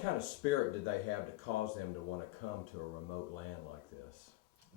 kind of spirit did they have to cause them to want to come to a remote land like this?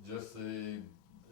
Just the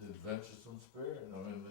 adventuresome spirit. I mean,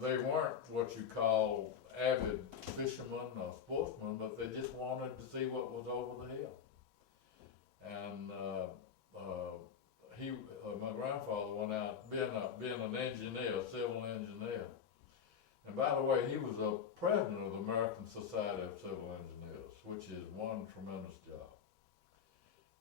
they weren't what you call avid fishermen or sportsmen, but they just wanted to see what was over the hill. And my grandfather went out being an engineer, civil engineer. And by the way, he was a president of the American Society of Civil Engineers, which is one tremendous job.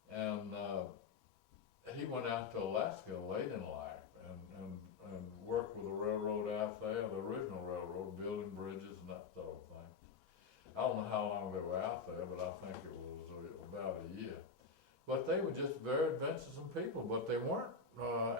And he went out to Alaska late in life and worked with the railroad out there, the original railroad, building bridges and that sort of thing. I don't know how long they were out there, but I think it was about a year. But they were just very adventuresome people, but they weren't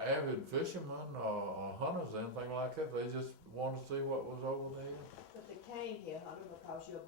avid fishermen or hunters or anything like that. They just wanted to see what was over there. But they came here, Hunter, because your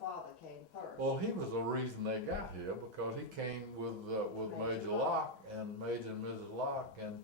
father came first. Well, he was the reason they got here, because he came with Major Locke and Major and Mrs. Locke, and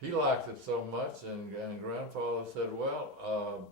he liked it so much, and grandfather said, well,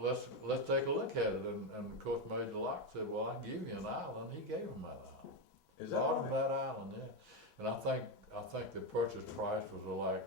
let's take a look at it, and of course Major Locke said, well, I'll give you an island. He gave him that island. Is that Bought him right? that island, yeah. And I think the purchase price was like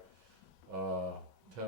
$10 an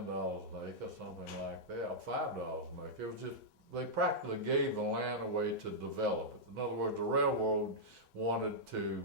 acre, something like that, or $5 an acre. It was just, they practically gave the land away to develop it. In other words, the railroad wanted to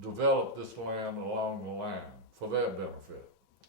develop this land along the line for their benefit.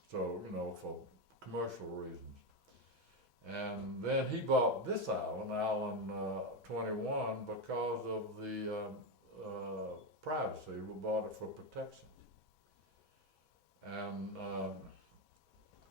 So, for commercial reasons. And then he bought this island, Island 21, because of the privacy. We bought it for protection. And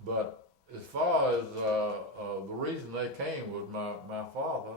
but as far as the reason they came was my father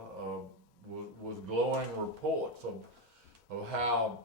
was glowing reports of how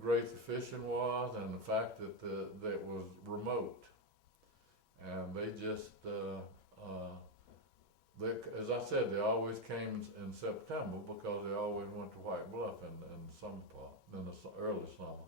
great the fishing was, and the fact that it was remote. And they just, as I said, they always came in September because they always went to White Bluff in the early summer.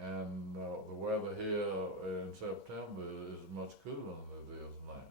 And the weather here in September is much cooler than it is now.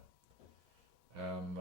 And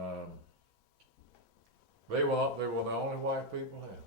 they were the only white people here.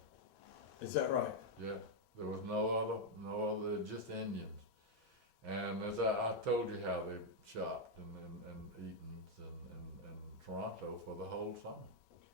Is that right? Yeah, there was no other, just Indians. And as I told you how they shopped and eaten in Toronto for the whole summer.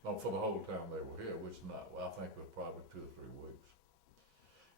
No, for the whole time they were here, which I think was probably 2 or 3 weeks.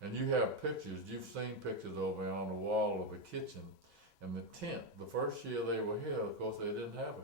And you have pictures, you've seen pictures over on the wall of the kitchen and the tent. The first year they were here, of course, they didn't have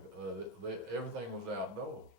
everything was outdoors.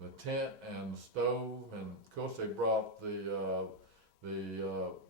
The tent and the stove, and of course they brought the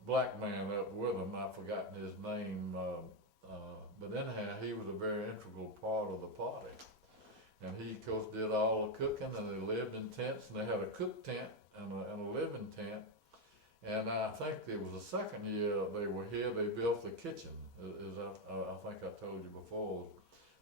black man up with them. I've forgotten his name, but anyhow, he was a very integral part of the party. And he, of course, did all the cooking, and they lived in tents, and they had a cook tent and a living tent. And I think it was the second year they were here, they built the kitchen. As I think I told you before,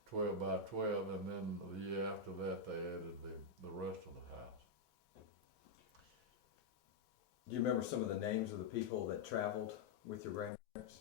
12 by 12, and then the year after that they added the rest of the house. Do you remember some of the names of the people that traveled with your grandparents?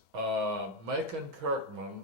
Macon Kirkman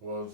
was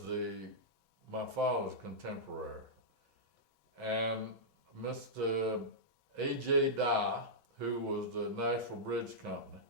my father's contemporary, and Mr. A.J. Dye, who was the Nashville Bridge Company,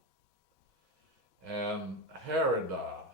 and Harry Dye,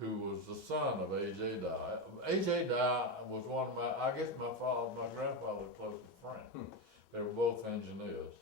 who was the son of A.J. Dye. A.J. Dye was one of my grandfather's closest friends. They were both engineers.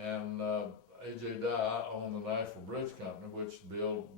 And A.J. Dye owned the Nashville Bridge Company, which built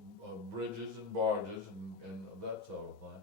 bridges and barges and that sort of thing.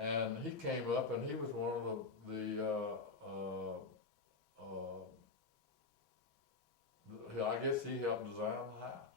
And he came up, and he was one of I guess he helped design the house.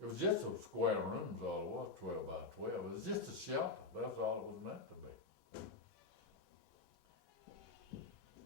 It was just a square rooms, all it was, 12 by 12. It was just a shelter. That's all it was meant to be.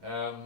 And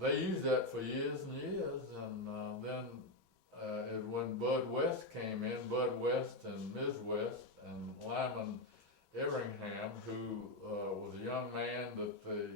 they used that for years and years, and then when Bud West came in, Bud West and Ms. West and Lyman Everingham, who was a young man that the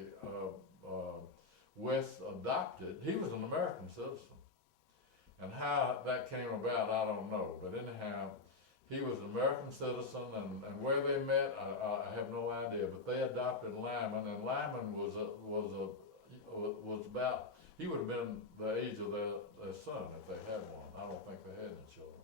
West adopted. He was an American citizen. And how that came about, I don't know. But anyhow, he was an American citizen, and where they met, I have no idea, but they adopted Lyman, and Lyman was about, he would have been the age of their son if they had one. I don't think they had any children.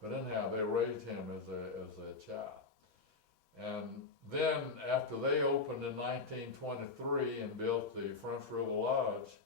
But anyhow, they raised him as their child. And then after they opened in 1923 and built the French River Lodge,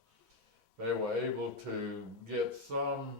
they were able to get some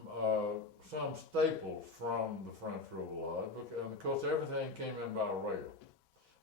staples from the French River Lodge, and of course everything came in by rail.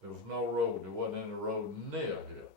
There was no road. There wasn't any road near here,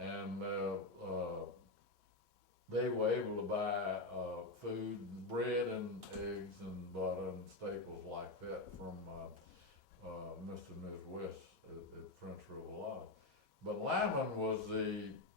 and they were able to buy food, bread and eggs and butter and staples like that from Mr. and Ms. West at French River Lodge. But Lyman was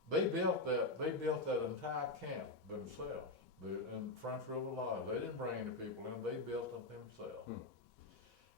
they built that entire camp themselves, in French River Lodge. They didn't bring any people in, they built it themselves.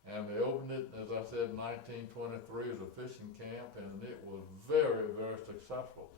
And they opened it, as I said, in 1923 as a fishing camp, and it was very, very successful.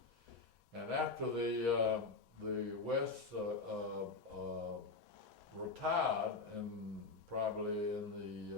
And after the West retired, and probably in the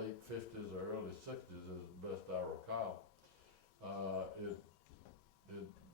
late 50s or early 60s, as best I recall, it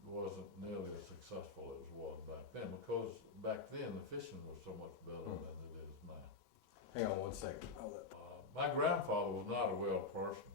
wasn't nearly as successful as it was back then, because back then the fishing was so much better than it is now. Hang on one second. My grandfather was not a well person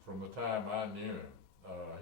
from the time I knew him.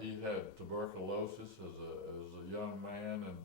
He had tuberculosis as a young man, and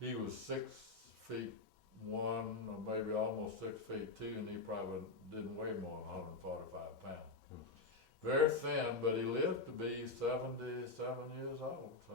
he was 6'1", or maybe almost 6'2", and he probably didn't weigh more than 145 pounds. Very thin, but he lived to be 77 years old. So,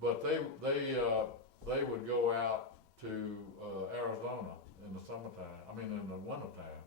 but they would go out to Arizona in the summertime. I mean, in the wintertime,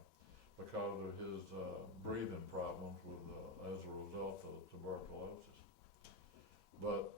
because of his breathing problems as a result of tuberculosis. But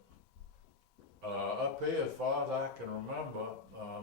up here, as far as I can remember,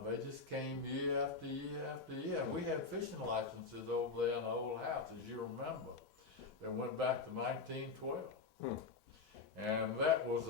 they just came year after year after year. And we had fishing licenses over there in the old house, as you remember. They went back to 1912. And that was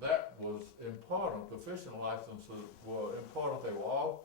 that was important. The fishing licenses were important. They were all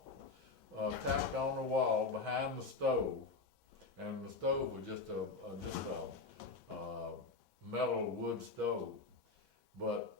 tacked on the wall behind the stove, and the stove was just a metal wood stove. But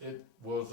it was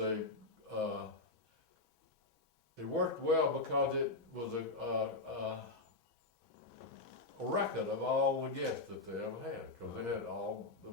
it worked well because it was a record of all the guests that they ever had. Because they had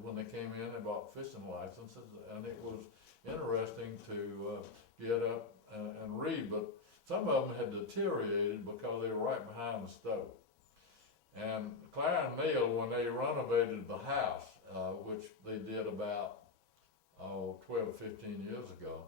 when they came in, they bought fishing licenses, and it was interesting to get up and read. But some of them had deteriorated because they were right behind the stove. And Claire and Neil, when they renovated the house, which they did about 12 or 15 years ago,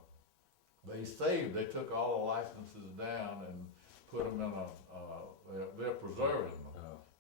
they took all the licenses down and put them in they're preserving them.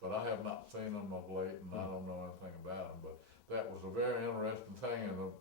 But I have not seen them of late, and I don't know anything about them. But that was a very interesting thing. And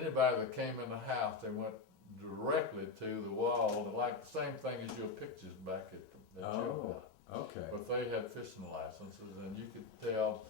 anybody that came in the house, they went directly to the wall, like the same thing as your pictures back at your house. Okay. But they had fishing licenses, and you could tell,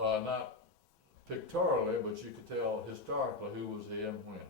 not pictorially, but you could tell historically who was here and when.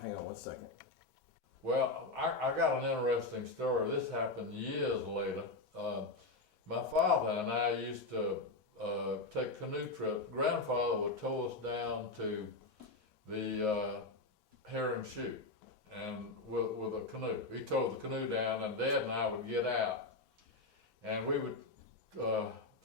Hang on one second. Well, I got an interesting story. This happened years later. My father and I used to take canoe trips. Grandfather would tow us down to the Herring Chute, and with a canoe. He towed the canoe down, and Dad and I would get out, and we would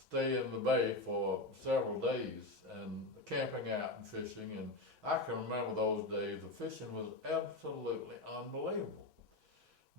stay in the bay for several days and camping out and fishing. And I can remember those days. The fishing was absolutely unbelievable.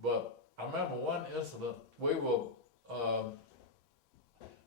But I remember one incident. We were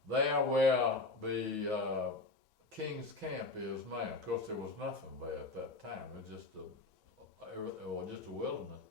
there where the King's Camp is now. Of course, there was nothing there at that time. It was just a wilderness.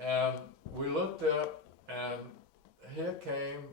And we looked up, and here came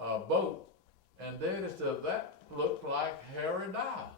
a boat, and Daddy said, "That looked like Harry Dye."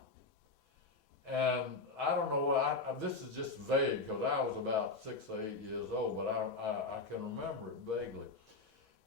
And I don't know what, this is just vague, because I was about 6 or 8 years old, but I can remember it vaguely.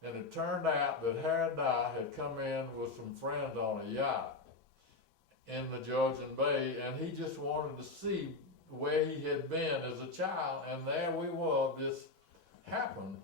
And it turned out that Harry Dye had come in with some friends on a yacht in the Georgian Bay, and he just wanted to see where he had been as a child, and there we were. This happened,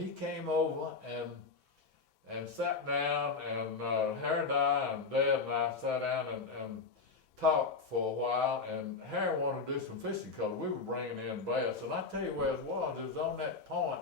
he came over and sat down, and Harry and I and Dad and I sat down and talked for a while, and Harry wanted to do some fishing because we were bringing in bass, and I tell you where it was on that point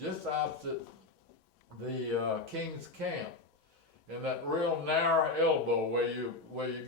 just opposite the King's Camp, in that real narrow elbow where you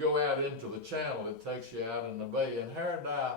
go out into the channel that takes you out in the bay. And Harry and I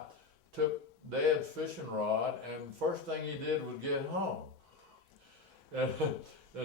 took Dad's fishing rod, and first thing he did was get home. And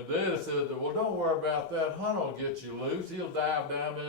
Dad said, well, don't worry about that. Hunt will get you loose. He'll dive down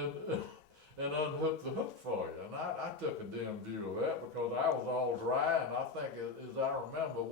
and unhook the hook for you. And I took a dim view of that because I was all dry, and I think, as I remember,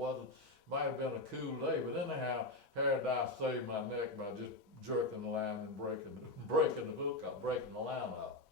might have been a cool day. But anyhow, Harry and I saved my neck by just jerking the line and breaking the hook up, breaking the line up.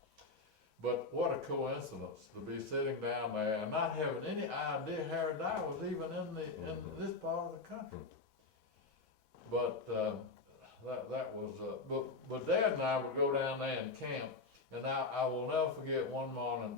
But what a coincidence to be sitting down there and not having any idea Harry and I was even in this part of the country. But that was but Dad and I would go down there and camp, and I will never forget one morning.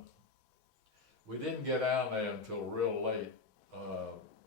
We didn't get down there until real late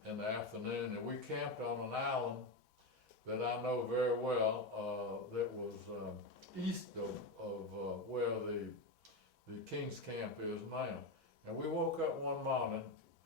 in the afternoon, and we camped on an island that I know very well, that was east of where the King's Camp is now. And we woke up one morning,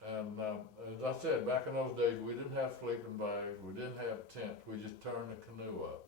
and as I said, back in those days, we didn't have sleeping bags, we didn't have tents, we just turned the canoe up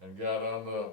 and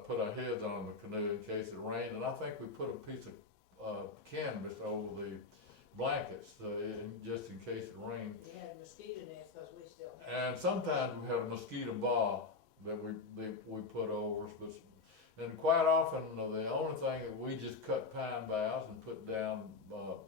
put our heads on the canoe in case it rained. And I think we put a piece of canvas over the blankets just in case it rained. We had mosquito nets because we still have. And sometimes we had a mosquito bar that we put over us, and quite often the only thing that we just cut pine boughs and put down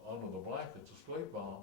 under the blankets to sleep on.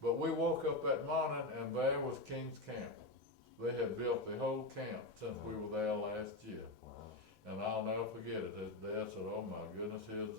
But we woke up that morning and there was King's Camp. They had built the whole camp since we were there last year. Wow. And I'll never forget it. His dad said, oh my goodness, here's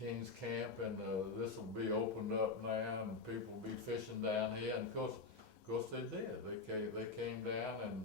King's Camp, and this will be opened up now, and people will be fishing down here. And of course they did. They came down, and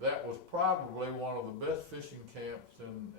that was probably one of the best fishing camps in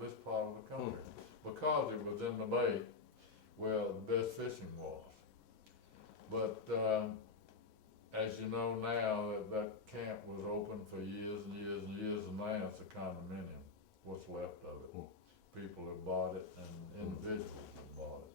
this part of the country because it was in the bay where the best fishing was. But as you know now, that camp was open for years and years and years, and now it's a condominium. What's left of it? People have bought it, and individuals have bought it.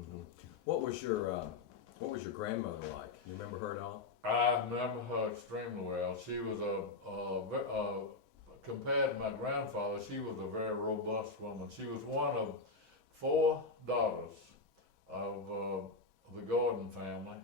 Mm-hmm. What was your grandmother like? You remember her at all? I remember her extremely well. She was compared to my grandfather, she was a very robust woman. She was one of 4 daughters of the Gordon family,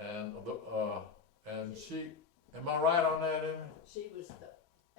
and she, am I right on that, Emmie? She was the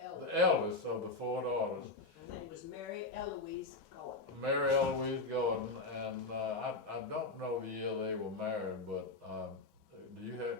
eldest. The eldest of the 4 daughters. Her name was Mary Eloise Gordon. Mary Eloise Gordon, and I don't know the year they were married, but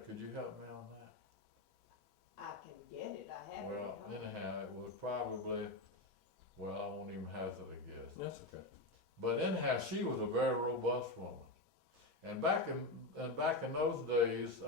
could you help me on that? I can get it. I have Well, it. anyhow, it was probably, well, I won't even hazard a guess. That's okay. But anyhow, she was a very robust woman. And back in those days,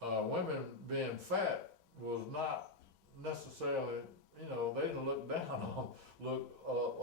women being fat was not necessarily, they didn't look down on,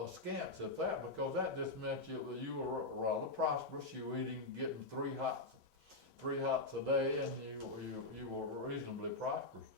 askance at that, because that just meant you were rather prosperous. You were getting 3 hots a day, and you were reasonably prosperous.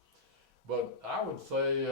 But I would say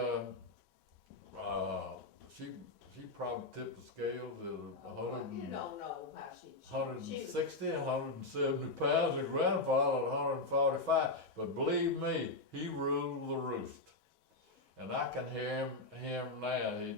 she probably tipped the scales at 100. You don't know how she 160, 170 pounds, and grandfather at 145. But believe me, he ruled the roost. And I can hear him now.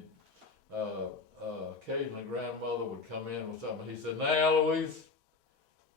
Occasionally grandmother would come in with something. He said, now Louise,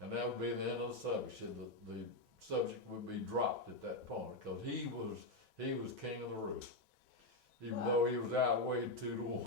and that would be the end of the subject. The subject would be dropped at that point, because he was king of the roost, even though he was outweighed 2 to 1.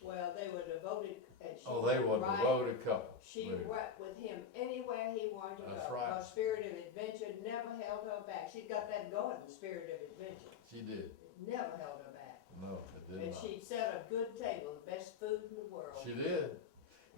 Well, they were devoted. And she They were a devoted couple. She went with him anywhere he wanted to That's go. right. Her spirit of adventure never held her back. She's got that Gordon spirit of adventure. She did. It never held her back. No, it did And not. she'd set a good table, the best food in the world. She did.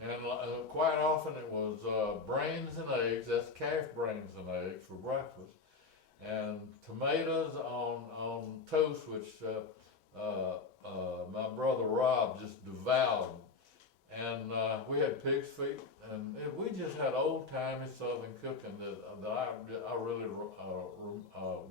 And quite often it was brains and eggs, that's calf brains and eggs for breakfast, and tomatoes on toast, which my brother Rob just devoured. and we had pig's feet, and we just had old-timey Southern cooking that I really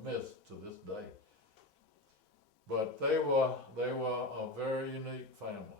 miss to this day. But they were a very unique family.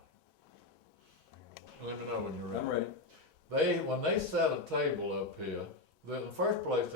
Let me know when you're I'm ready. ready. When they set a table up here, in the first place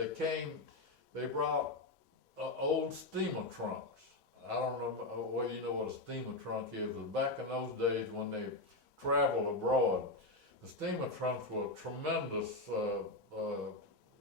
they brought old steamer trunks. I don't know whether you know what a steamer trunk is, but back in those days when they traveled abroad, the steamer trunks were tremendous.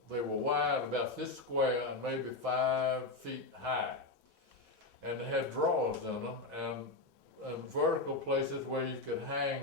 They were wide, about this square, and maybe 5 feet high. And they had drawers in them, and vertical places where you could hang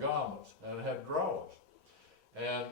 garments, and it had drawers. And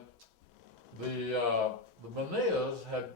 the Meniers had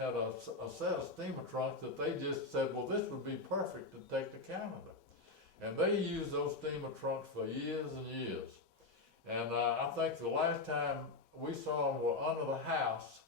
a set of steamer trunks that they just said, well, this would be perfect to take to Canada. And they used those steamer trunks for years and years. And I think the last time we saw them were under the house.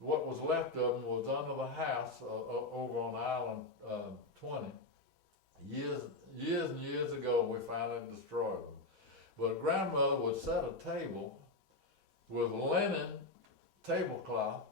What was left of them was under the house over on Island 20. Years and years ago, we finally destroyed them. But grandmother would set a table with linen tablecloth,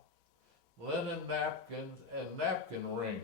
linen napkins, and napkin rings.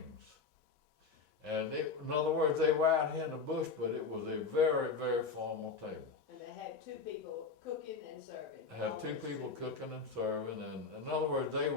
And in other words, they were out here in the bush, but it was a very, very formal table. And they had 2 people cooking and serving. They had 2 people cooking and serving, and in other words, they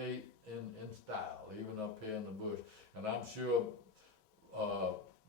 ate in style, even up here in the bush. And I'm sure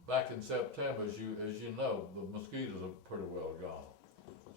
back in September, as you know, the mosquitoes are pretty well gone.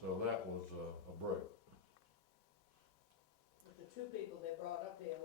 So that was a break. But the 2 people they brought up here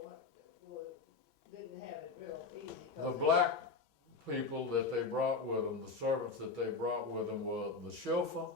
didn't have it real easy. The black people that they brought with them, the servants that they brought with them, were the chauffeur,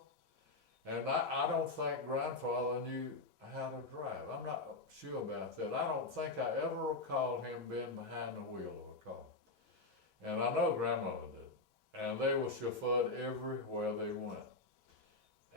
and I don't think grandfather knew how to drive. I'm not sure about that. I don't think I ever recall him being behind the wheel of a car. And I know grandmother did. And they were chauffeured everywhere they went.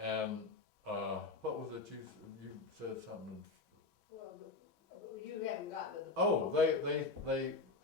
And what was it you said something? Well, you haven't gotten to the Oh,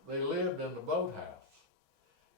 they lived in the boathouse.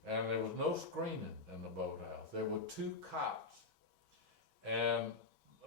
And there was no screening in the boathouse. There were 2 cots. And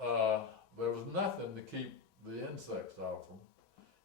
there was nothing to keep the insects off them.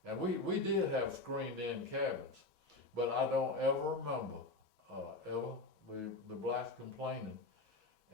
And we did have screened-in cabins. But I don't ever remember the blacks complaining.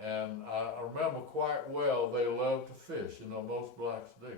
And I remember quite well they loved to fish. You know, most blacks do.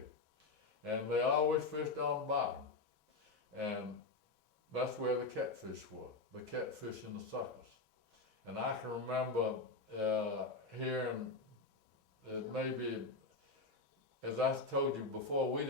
And they always fished on the bottom. And that's where the catfish were. The catfish and the suckers. And I can remember hearing maybe, as I told you before, we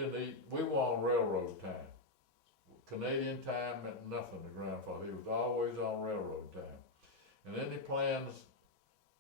were on railroad time. Canadian time meant nothing to grandfather. He was always on railroad time. And any plans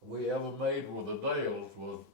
we ever made with the Dales was,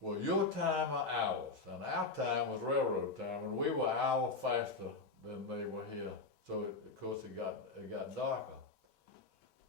well, your time or ours. And our time was railroad time, and we were an hour faster than they were here. So of course it got darker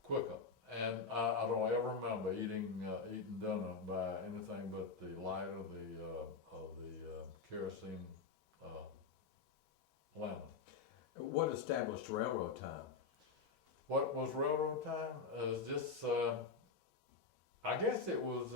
quicker. And I don't ever remember eating dinner by anything but the light of the kerosene lantern. What established railroad time? What was railroad time? It was just, I guess it was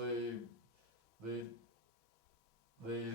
the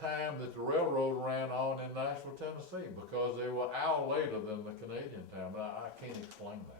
time that the railroad ran on in Nashville, Tennessee, because they were an hour later than the Canadian time. I can't explain that.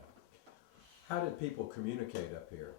How did people communicate up here?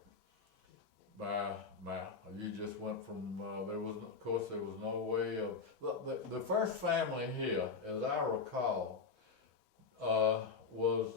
You just went from, there was no way of, the first family here, as I recall, was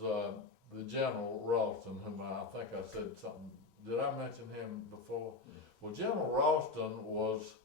the General Ralston, whom I think I said something, did I mention him before? Mm. Well, General Ralston was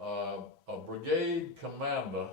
a brigade commander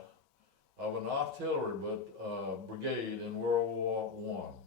of an artillery brigade in World War I.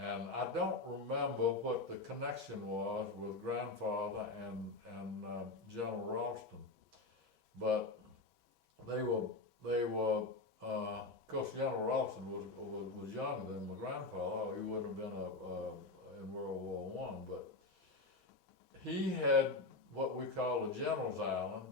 And I don't remember what the connection was with grandfather and General Ralston, but they were of course General Ralston was younger than my grandfather. He wouldn't have been in World War I, but he had what we call the General's Island,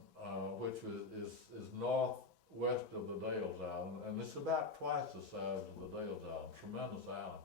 which is northwest of the Dales Island, and it's about twice the size of the Dales Island. Tremendous island.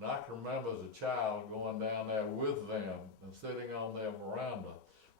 And I can remember as a child going down there with them and sitting on their veranda,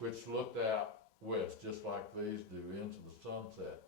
which looked out west, just like these do, into the sunset.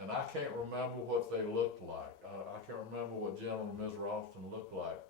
And I can't remember what they looked like. I can't remember what General and Ms. Ralston looked like.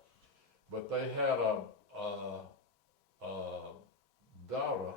But they had a daughter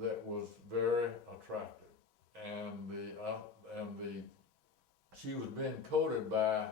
that was very attractive. And she was being courted by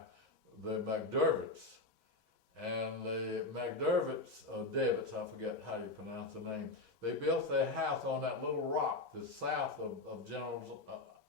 the McDermotts. And the McDermotts, Devitt's, I forget how you pronounce the name, they built their house on that little rock that's south of General's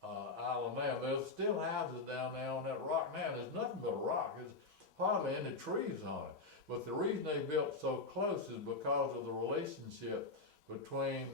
Island now. There's still houses down there on that rock now. There's nothing but a rock. There's hardly any trees on it. But the reason they built so close is because of the relationship between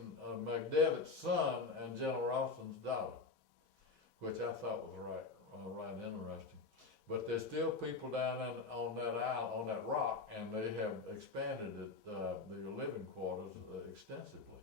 McDevitt's son and General Ralston's daughter, which I thought was right interesting. But there's still people down on that island, on that rock, and they have expanded it, the living quarters extensively.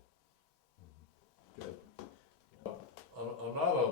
Good. Another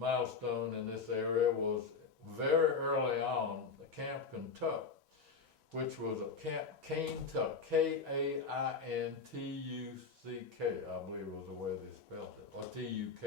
milestone in this area was very early on, Camp Kentuck, which was a Kaintuck, Kaintuck, I believe was the way they spelled it, or T-U-K,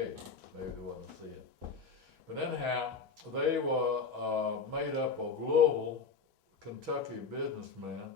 maybe they wasn't seeing it. But anyhow, they were made up of Louisville, Kentucky businessmen,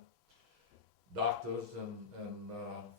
doctors, and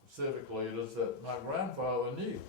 civic leaders that my grandfather knew.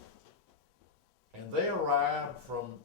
And they arrived from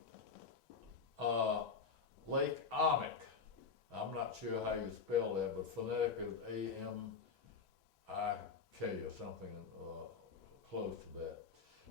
Lake Amick. I'm not sure how you spell that, but phonetic is A-M-I-K or something close to that.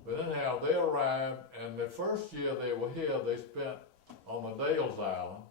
But anyhow, they arrived, and the first year they were here, they spent on the Dales Island,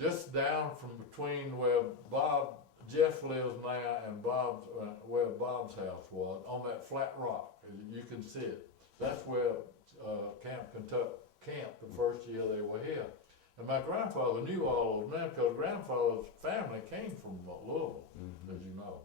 just down from between where Jeff lives now and where Bob's house was, on that flat rock. You can see it. That's where Camp Kentuck camped the first year they were here. And my grandfather knew all those men because grandfather's family came from Louisville, as you know.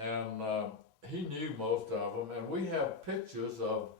And he knew most of them, and we have pictures of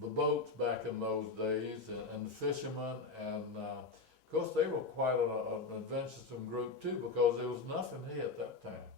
the boats back in those days, and the fishermen, and of course they were quite an adventuresome group too, because there was nothing here at that time.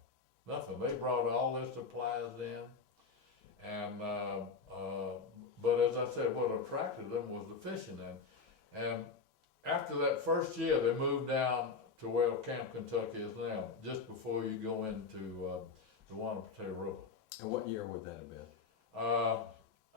Nothing. They brought all their supplies in, and but as I said, what attracted them was the fishing. And after that first year, they moved down to where Camp Kentucky is now, just before you go into the Wanapate River. And what year would that have been?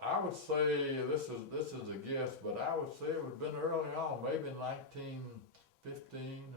I would say, this is a guess, but I would say it would have been early on, maybe 1915,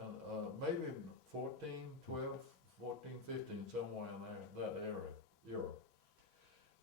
maybe 14, 12, 14, 15, somewhere in there, that era.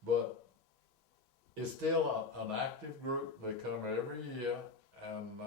But it's still an active group. They come every year, and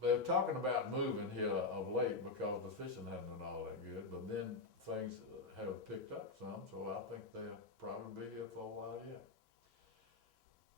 they're talking about moving here of late because the fishing hasn't been all that good, but then things have picked up some, so I think they'll probably be here for a while yet.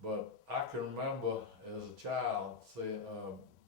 But I can remember as a child seeing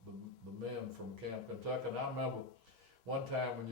the men from Camp Kentucky, and I remember one time when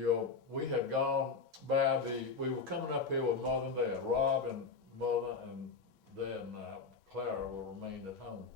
we had gone by we were coming up here with Mother and Dad, Rob and Mother and Dad and Clara remained at home.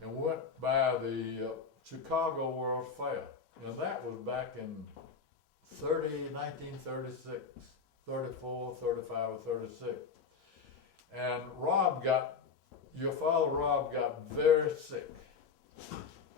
And we went by the Chicago World's Fair, and that was back in 1936, 34, 35, or 36. And your father Rob got very sick.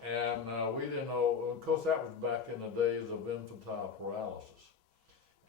And we didn't know, of course that was back in the days of infantile paralysis.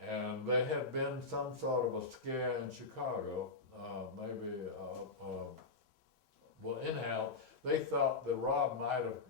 And there had been some sort of a scare in Chicago, well anyhow, they thought that Rob might have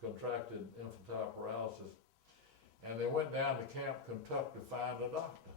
contracted infantile paralysis. And they went down to Camp Kentucky to find a doctor.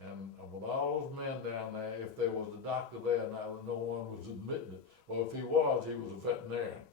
And with all those men down there, if there was a doctor there, no one was admitting it. Well, if he was a veterinarian.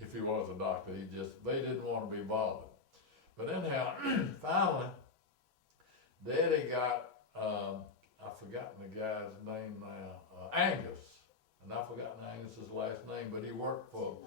If he was a doctor, they didn't want to be bothered. But anyhow, finally, Daddy got, I've forgotten the guy's name now, Angus. And I've forgotten Angus's last name, but he worked for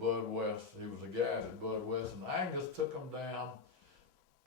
Bud West. He was a guide at Bud West, and Angus took him down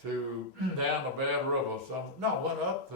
the Bad River. Went up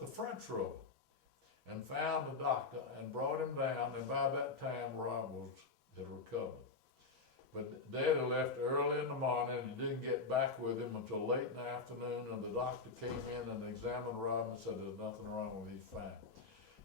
the French River, and found the doctor and brought him down. And by that time, Rob had recovered. But Daddy left early in the morning and didn't get back with him until late in the afternoon, and the doctor came in and examined Rob and said there's nothing wrong with him, he's fine.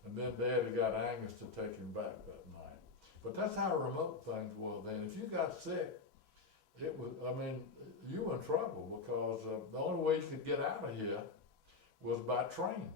And then Daddy got Angus to take him back that night. But that's how remote things were then. If you got sick, it was, I mean, you were in trouble because the only way you could get out of here was by train.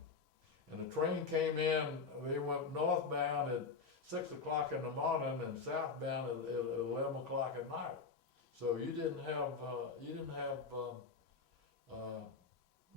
And the train came in, they went northbound at 6 o'clock in the morning and southbound at 11 o'clock at night. So you didn't have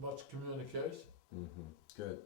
much communication. Mm-hmm. Good.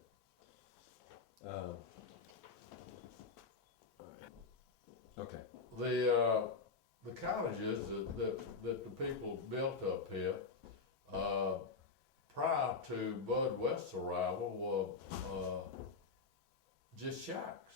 Okay. The cottages that the people built up here prior to Bud West's arrival were just shacks.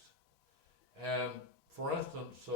And for instance,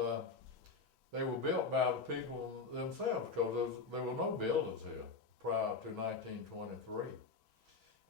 they were built by the people themselves because there were no builders here prior to 1923.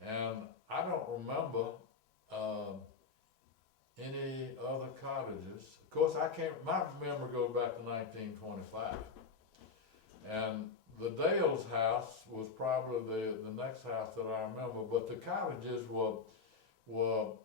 And I don't remember any other cottages. Of course, my memory goes back to 1925. And the Dale's house was probably the next house that I remember, but the cottages were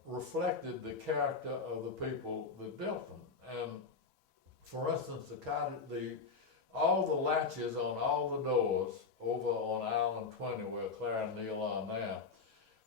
reflected the character of the people that built them. And for instance, all the latches on all the doors over on Island 20, where Claire and Neil are now,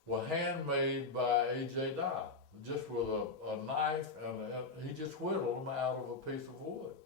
were handmade by A.J. Dye, just with a knife, and he just whittled them out of a piece of wood.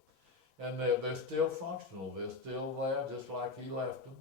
And they're still functional. They're still there, just like he left them.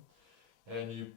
And you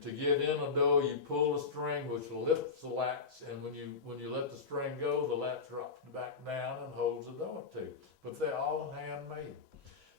to get in a door, you pull the string, which lifts the latch, and when you let the string go, the latch drops back down and holds the door too. But they're all handmade.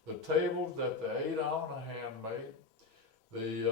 The tables that they ate on are handmade. Which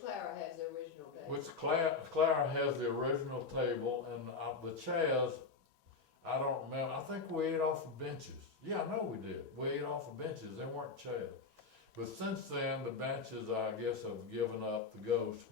Clara has the original table. Which Clara has the original table, and the chairs, I don't remember. I think we ate off of benches. Yeah, I know we did. We ate off of benches. They weren't chairs. But since then, the benches, I guess, have given up the ghost,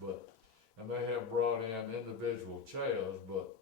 and they have brought in individual chairs, but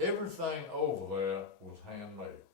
everything over there was handmade.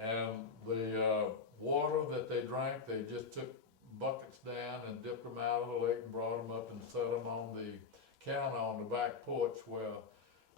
And the water that they drank, they just took buckets down and dipped them out of the lake and brought them up and set them on the counter on the back porch where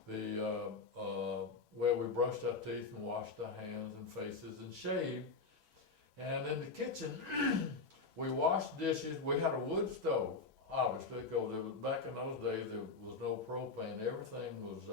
we brushed our teeth and washed our hands and faces and shaved. And in the kitchen, we washed dishes. We had a wood stove, obviously, because back in those days there was no propane. Everything was,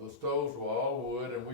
the stoves were all wood, and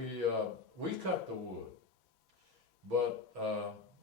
we cut the wood. But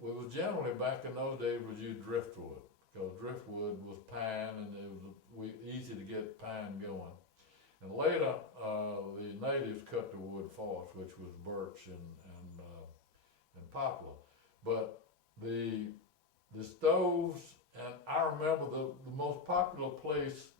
it was generally, back in those days, was used driftwood, because driftwood was pine, and it was easy to get pine going. And later, the natives cut the wood for us, which was birch and poplar. But the stoves, and I remember the most popular place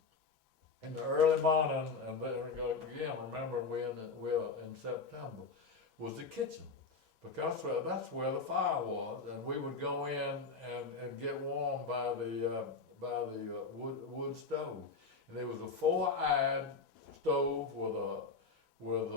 in the early morning, and then again, remember we're in September, was the kitchen. Because that's where the fire was, and we would go in and get warm by the wood stove. And there was a 4-eyed stove with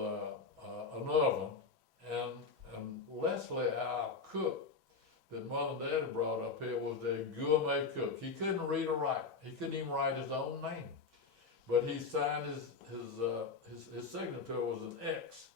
an oven, and Leslie, our cook that Mother and Daddy brought up here, was a gourmet cook. He couldn't read or write. He couldn't even write his own name, but he signed his signature was an X.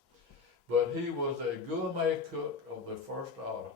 But he was a gourmet cook of the first order,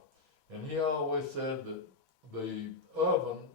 and he always said that the oven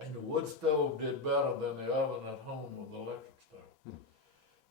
and the wood stove did better than the oven at home with the electric stove.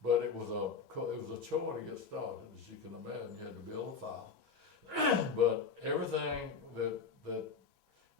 But it was a chore to get started, as you can imagine. You had to build a fire. But everything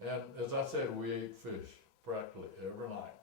and as I said, we ate fish practically every night,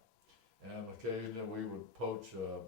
and occasionally we would poach a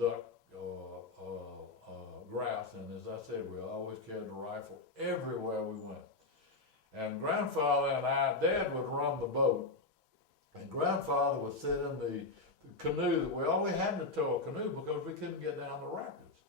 duck or grouse, and as I said, we always carried a rifle everywhere we went. And Grandfather and Dad would run the boat, and Grandfather would sit in the canoe. We always had to tow a canoe because we couldn't get down the rapids.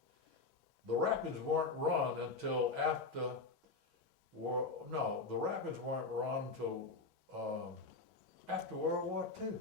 The rapids weren't run until after, the rapids weren't run until after World War II.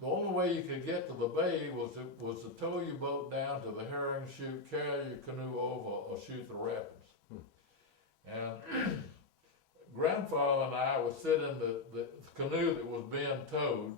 The only way you could get to the bay was to tow your boat down to the herring chute, carry your canoe over, or shoot the rapids. And grandfather and I would sit in the canoe that was being towed.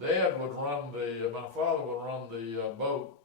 Dad would run my father would run the boat,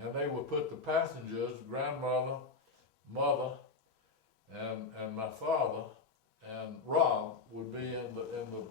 and they would put the passengers, grandmother, mother, and my father, and Rob would be in the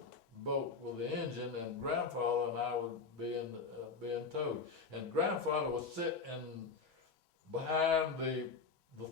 boat with the engine, and grandfather and I would be being towed. And grandfather would sit behind the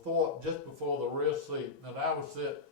thwart just before the rear seat, and I would sit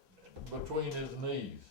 between his knees.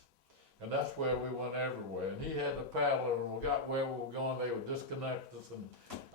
And that's where we went everywhere. And he had the paddle, and when we got where we were going, they would disconnect us. And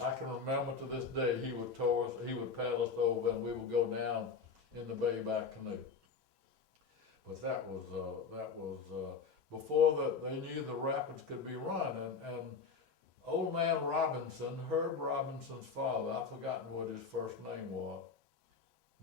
I can remember to this day, he would paddle us over, and we would go down in the bay by canoe. But that was before they knew the rapids could be run. And old man Robinson, Herb Robinson's father, I've forgotten what his first name was,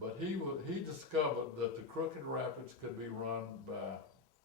but he discovered that the Crooked Rapids could be run by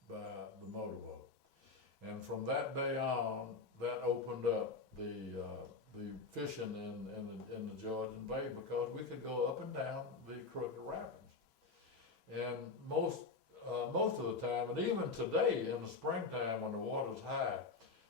the motorboat. And from that day on, that opened up the fishing in the Georgian Bay, because we could go up and down the Crooked Rapids. And most of the time, and even today in the springtime when the water's high,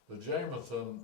the Jameson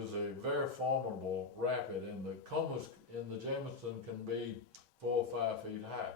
is a very formidable rapid, and the combers in the Jameson can be 4 or 5 feet high.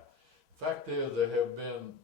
Fact is, there have been,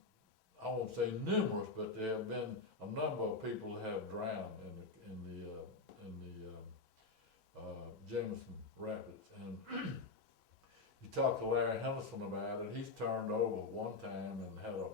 I won't say numerous, but there have been a number of people who have drowned in the Jameson Rapids. And you talk to Larry Henderson about it. He's turned over one time and had a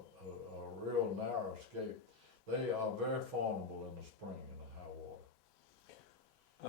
real narrow escape. They are very formidable in the spring in the high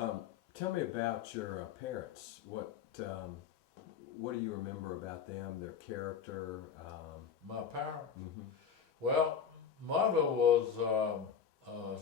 water. Tell me about your parents. What do you remember about them, their character? My parents? Mm-hmm. Well, mother was,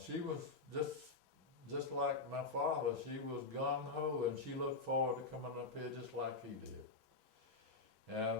she was just like my father. She was gung-ho, and she looked forward to coming up here just like he did. And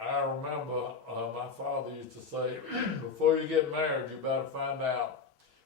I remember my father used to say, before you get married, you better find out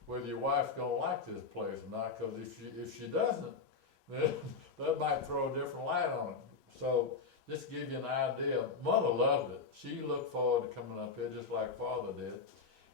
whether your wife's going to like this place or not, because if she doesn't, then that might throw a different light on it. So just to give you an idea, mother loved it. She looked forward to coming up here just like father did.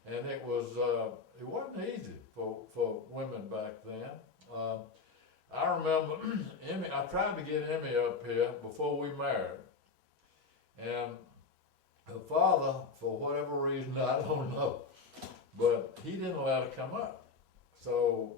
And it wasn't easy for women back then. I remember Emmie, I tried to get Emmie up here before we married. And her father, for whatever reason, I don't know, but he didn't let her come up. So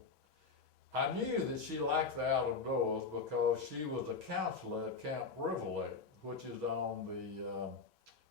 I knew that she liked the out of doors because she was a counselor at Camp River Lake, which is on the,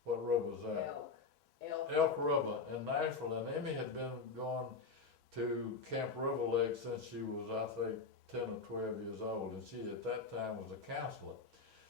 what river is that? Elk River in Nashville. And Emmie had been going to Camp River Lake since she was, I think, 10 or 12 years old, and she at that time was a counselor.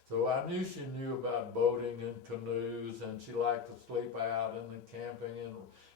So I knew she knew about boating and canoes, and she liked to sleep out and camping,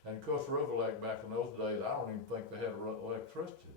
and of course River Lake back in those days, I don't even think they had electricity.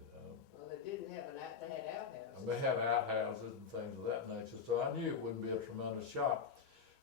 Well, they didn't have they had outhouses. They had outhouses and things of that nature, so I knew it wouldn't be a tremendous shock.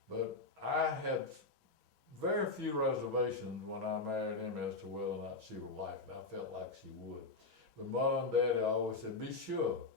But I had very few reservations when I married him as to whether or not she would like it. I felt like she would. But Mother and Daddy always said, be sure.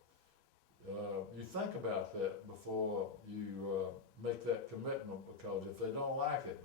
You think about that before you make that commitment, because if they don't like it,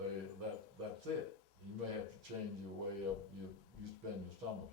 that's it. You may have to change your way of you spend your summers.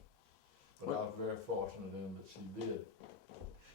But I was very fortunate in that she did.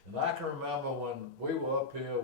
And I can remember when we were up here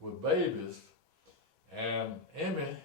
with babies, and Emmie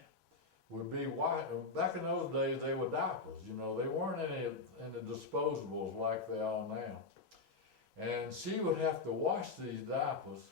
would be white. Back in those days, they were diapers. You know, they weren't any disposables like they are now. And she would have to wash these diapers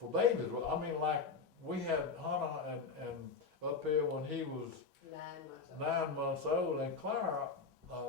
for babies. I mean, like we had Hunter and up here when he was 9 months old, and Clara,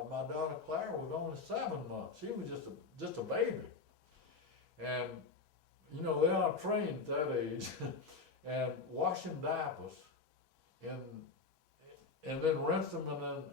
my daughter Clara, was only 7 months. She was just a baby. And you know, they aren't trained at that age. And washing diapers and then rinse them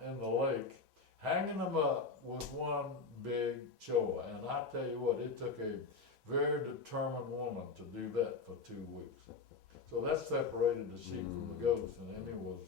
in the lake. Hanging them up was one big chore, and I tell you what, it took a very determined woman to do that for 2 weeks. So that separated the sheep from the goats, and Emmie was,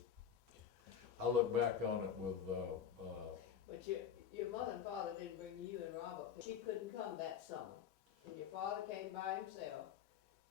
I look back on it with... But your mother and father didn't bring you and Robert. She couldn't come that summer, and your father came by himself,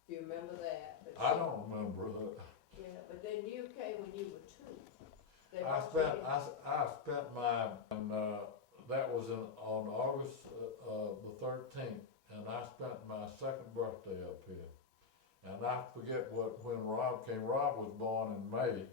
if you remember that. But I don't remember that. Yeah, but then you came when you were 2. They I brought spent, you- I spent my, and, that was on August, the 13th, and I spent my second birthday up here. And I forget when Rob came, Rob was born in May,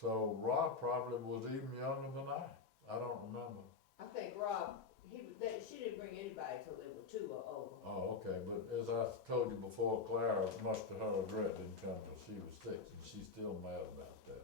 so Rob probably was even younger than I don't remember. I think Rob, she didn't bring anybody till they were 2 or over. Oh, okay, but as I told you before, Clara, much to her regret, didn't come till she was 6, and she's still mad about that.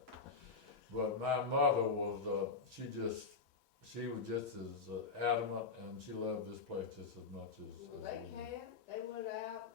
But my mother was, she was just as adamant, and she loved this place just as much as. Well, they can, they went out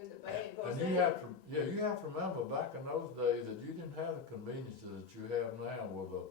in the bay and go. And you have to, you have to remember, back in those days, that you didn't have the conveniences that you have now with a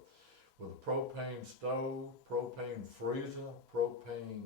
propane stove, propane freezer, propane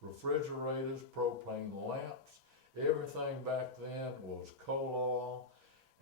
refrigerators, propane lamps. Everything back then was coal oil,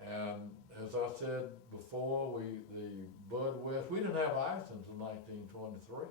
and as I said before, the Bud West, we didn't have ice until 1923.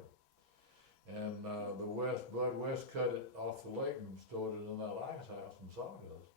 And Bud West cut it off the lake and stored it in that ice house in Sawdust.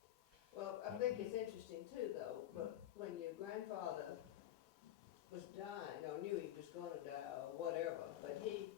Well, I think it's interesting too, though, but when your grandfather was dying, or knew he was gonna die, or whatever, but he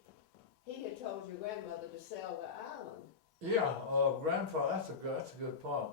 had told your grandmother to sell the island. Yeah, grandfather, that's a good point.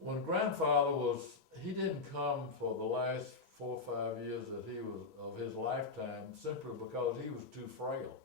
When grandfather he didn't come for the last 4 or 5 years that he was of his lifetime, simply because he was too frail.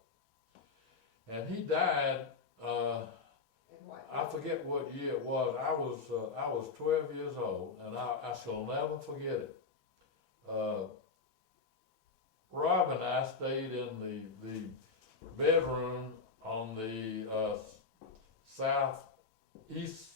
And he died, I forget what year it was. I was 12 years old, and I shall never forget it. Rob and I stayed in the bedroom on the southeast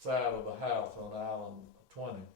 side of the house on Island 20.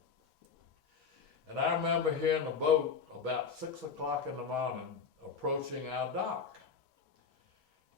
And I remember hearing a boat about 6 o'clock in the morning approaching our dock.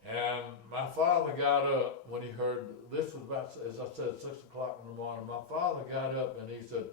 And my father got up when he heard, this was about, as I said, 6 o'clock in the morning. My father got up and he said,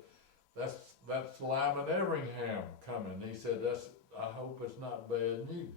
that's Lyman Everingham coming. He said, I hope it's not bad news.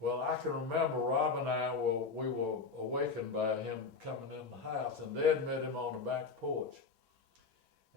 Well, I can remember Rob and I we were awakened by him coming in the house, and Dad met him on the back porch.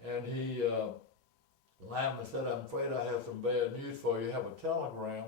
And Lyman said, I'm afraid I have some bad news for you. I have a telegram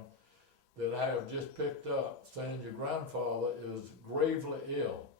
that I have just picked up saying your grandfather is gravely ill.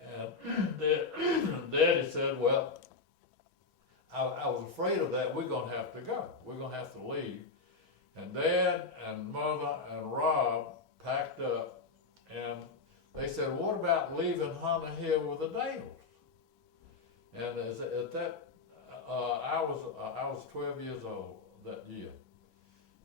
And Daddy said, well, I was afraid of that. We're going to have to go. We're going to have to leave. And Dad and Mother and Rob packed up, and they said, what about leaving Hunter Hill with the Dales? And at that, I was 12 years old that year.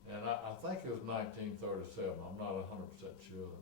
And I think it was 1937, I'm not 100% sure.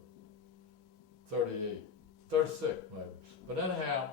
38, 36 maybe. But anyhow,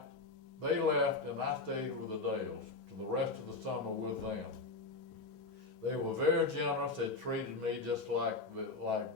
they left and I stayed with the Dales for the rest of the summer with them. They were very generous. They treated me just like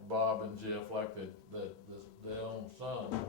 Bob and Jeff, like their own son.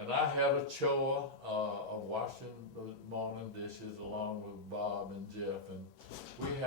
And I had a chore of washing the morning dishes along with Bob and Jeff. And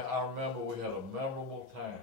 I remember we had a memorable time.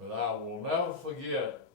But I will never forget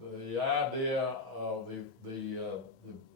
the idea of the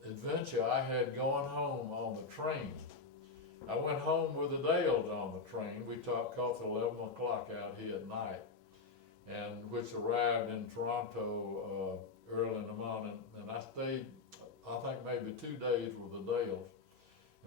adventure I had going home on the train. I went home with the Dales on the train. We caught the 11 o'clock out here at night, and which arrived in Toronto early in the morning. And I stayed, I think maybe 2 days with the Dales.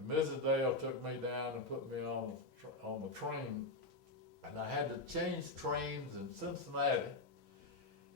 And Mrs. Dale took me down and put me on the train. And I had to change trains in Cincinnati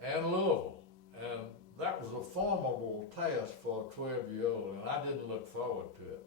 and Louisville. And that was a formidable task for a 12-year-old, and I didn't look forward to it.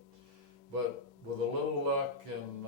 But with a little luck and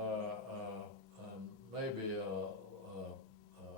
maybe,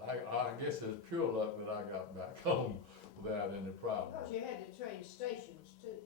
I guess it's pure luck that I got back home without any problems. Because you had to change stations too.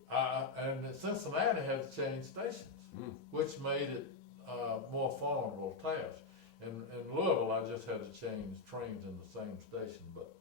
And Cincinnati had to change stations, which made it more formidable task. In Louisville, I just had to change trains in the same station, but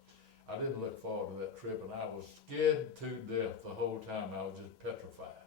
I didn't look forward to that trip, and I was scared to death the whole time. I was just petrified.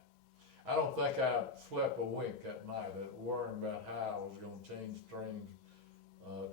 I don't think I slept a wink at night, worrying about how I was going to change trains,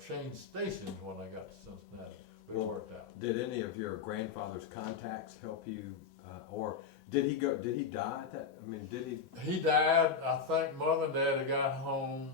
change stations when I got to Cincinnati. But it worked out. Did any of your grandfather's contacts help you, or did he die at that? I mean, did he? He died. I think Mother and Daddy got home.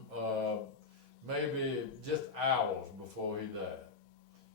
maybe just hours before he died.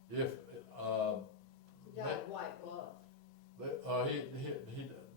If He died of white blood.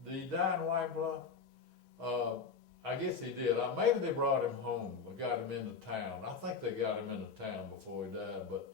he died in White Bluff. I guess he did. Maybe they brought him home or got him into town. I think they got him into town before he died, but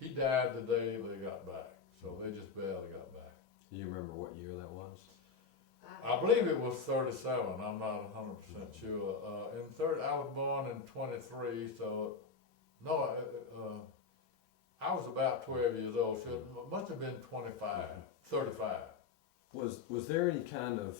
he died the day they got back. So they just barely got back. Do you remember what year that was? I believe it was 37. I'm not 100% sure. I was born in 23, so no, I was about 12 years old. So it must have been 25, 35. Was there any kind of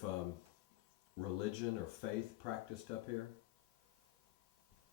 religion or faith practiced up here,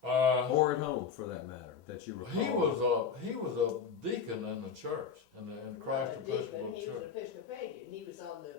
or at home for that matter, that you recall? He was a deacon in the church, in Christ Episcopal He was Church. an Episcopalian. He was on the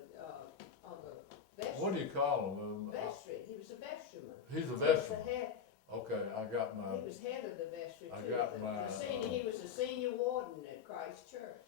vestry. What do you call him? Vestry. He was a vestryman. He's a He was vestryman. the head. Okay, I got my. He was head of the vestry I too. got my, He was a senior warden at Christ Church.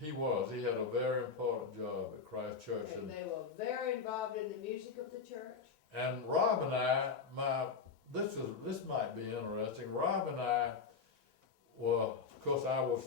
He was. He had a very important job at Christ Church, And they were very involved in the music of the church. and Rob and I, this might be interesting. Rob and I, well, of course, I was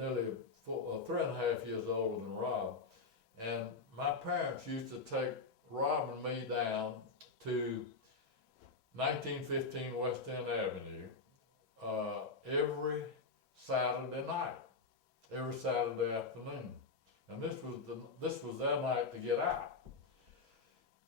nearly 3.5 years older than Rob, and my parents used to take Rob and me down to 1915 West End Avenue every Saturday night, every Saturday afternoon, and this was their night to get out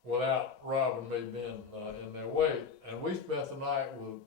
without Rob and me being in their way. And we spent the night with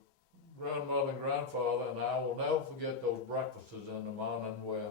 grandmother and grandfather, and I will never forget those breakfasts in the morning, where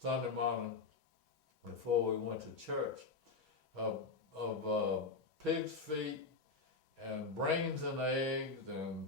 Sunday morning before we went to church, of pig's feet and brains and eggs and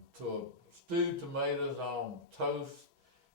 stewed tomatoes on toast,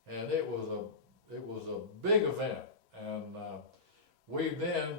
and it was a big event. And we then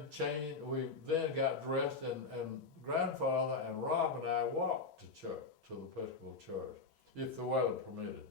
got dressed, and grandfather and Rob and I walked to church, to the Episcopal Church, if the weather permitted.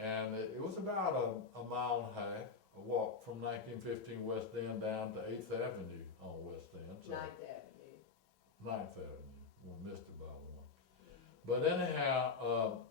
And it was about a mile and a half, a walk from 1915 West End down to 8th Avenue on West End. So 9th Avenue. 9th Avenue. We missed it by one. But anyhow,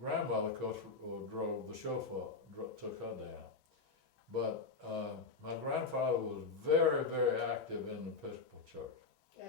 grandmother, of course, drove, the chauffeur took her down. But my grandfather was very, very active in the Episcopal Church.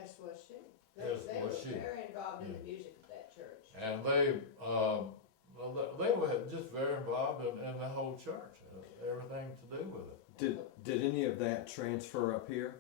As was she. As They was were she. very involved in Yeah. the music of that church. And they were just very involved in the whole church, everything to do with it. Did any of that transfer up here?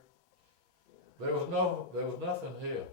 There was nothing here.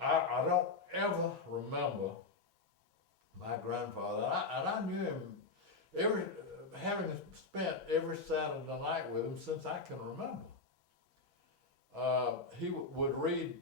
I don't ever remember my grandfather, and I knew him having spent every Saturday night with him since I can remember. He would read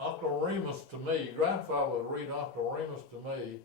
Uncle Remus to me. Grandfather would read Uncle Remus to me,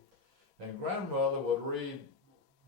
and grandmother would read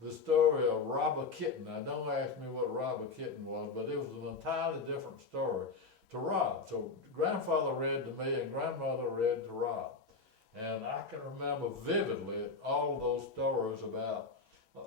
the story of Robber Kitten. Now, don't ask me what Robber Kitten was, but it was an entirely different story to Rob. So grandfather read to me, and grandmother read to Rob. And I can remember vividly all those stories about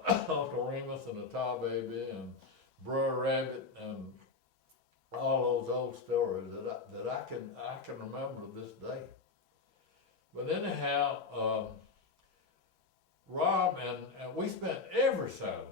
Uncle Remus and the Tar Baby and Br'er Rabbit and all those old stories that I can remember to this day. But anyhow, Rob and we spent every Saturday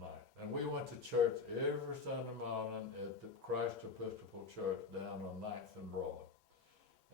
night, and we went to church every Sunday morning at the Christ Episcopal Church down on 9th and Broad.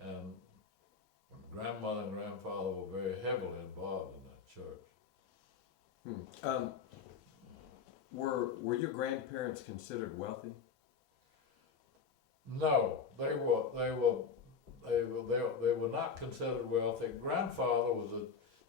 And grandmother and grandfather were very heavily involved in that church. Were your grandparents considered wealthy? No, they were not considered wealthy. Grandfather was a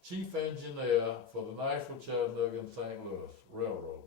chief engineer for the Nashville, Chattanooga, and St. Louis Railroad,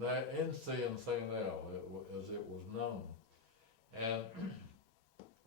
NC and St. L, as it was known. And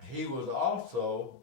he was also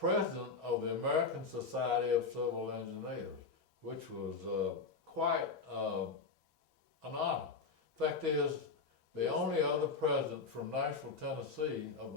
president of the American Society of Civil Engineers, which was quite an honor. Fact is, the only other president from Nashville, Tennessee, of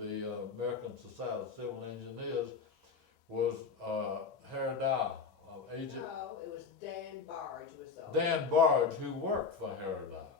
the American Society of Civil Engineers was Harry Dow, agent. No, it was Dan Barge was the Dan Barge, who worked for Harry Dow.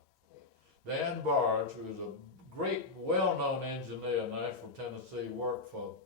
Dan Barge, who was a great, well-known engineer in Nashville, Tennessee, worked for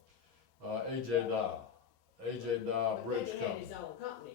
A.J. Dow. A.J. Dow But Bridge then he had Company. his own company.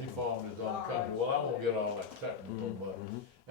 He formed his own company. Well, I won't get all that technical, but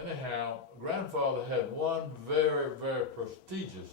anyhow, grandfather had one very, very prestigious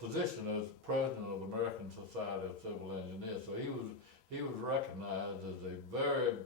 position as president of the American Society of Civil Engineers. So he was recognized as a very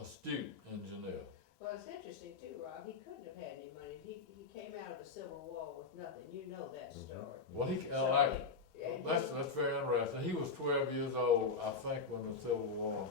astute engineer. Well, it's interesting too, Rob, he couldn't have had any money, he came out of the Civil War with nothing, you know that story. Well, he So like and that's very interesting. He was 12 years old, I think, when the Civil War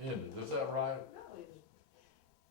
ended. Is that right? No, he was,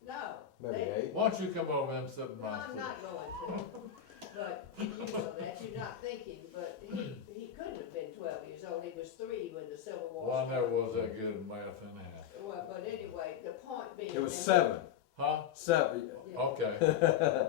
no. Maybe they- 8. Why don't you come over and sit in No, my I'm seat? not going to, but you know that, you're not thinking, but he couldn't have been 12 years old, he was 3 when the Civil War Well, I never started. was that good at math anyhow. Well, but anyway, the point being. It was that- 7. Huh? 7. Yeah. Okay.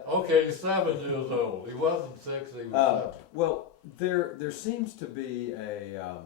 Okay, he's 7 years old. He wasn't 6, he was 7. Well, there seems to be a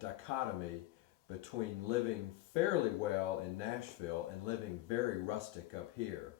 dichotomy between living fairly well in Nashville and living very rustic up here.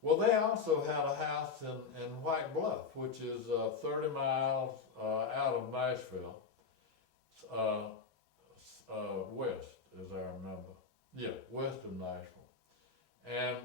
Well, they also had a house in White Bluff, which is 30 miles out of Nashville, west, as I remember. Yeah, west of Nashville. And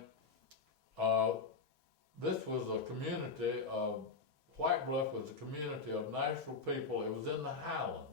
this was a community of, White Bluff was a community of Nashville people. It was in the Highlands.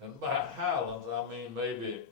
And by Highlands, I mean maybe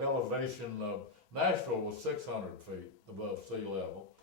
elevation of, Nashville was 600 feet above sea level.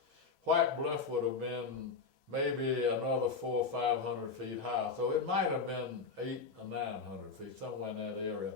White Bluff would have been maybe another 400 or 500 feet high. So it might have been 800 or 900 feet, somewhere in that area.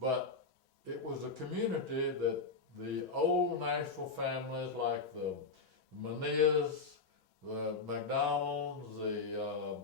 But it was a community that the old Nashville families like the Manias, the McDonalds, the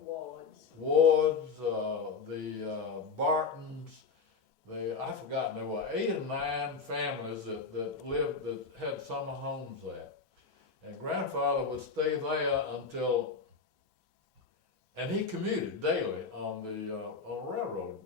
Wards. Wards, the Bartons, I've forgotten, there were 8 or 9 families that lived, that had summer homes there. And grandfather would stay there until, and he commuted daily on the railroad.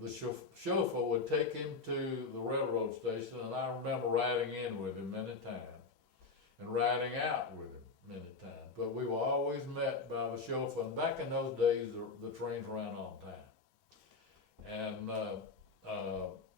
The chauffeur would take him to the railroad station, and I remember riding in with him many times, and riding out with him many times. But we were always met by the chauffeur, and back in those days, the trains ran on time. And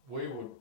we would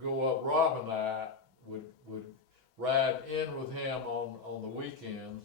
go up, Rob and I would ride in with him on the weekends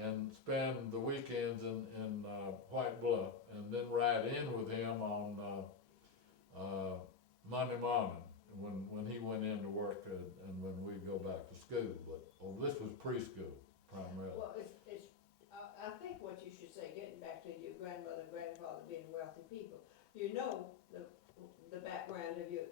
and spend the weekends in White Bluff, and then ride in with him on Monday morning when he went into work and when we go back to school. But this was preschool primarily. Well, I think what you should say, getting back to your grandmother and grandfather being wealthy people, you know the background of your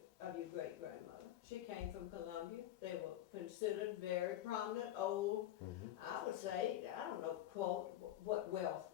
great grandmother. She came from Columbia. They were considered very prominent, old. I would say, I don't know, quote, what wealth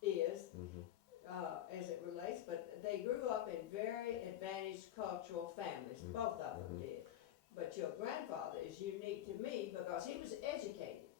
is as it relates, but they grew up in very advantaged cultural families. Both of them did. But your grandfather is unique to me because he was educated.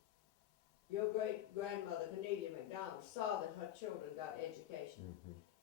Your great grandmother, Cornelia McDonald, saw that her children got education.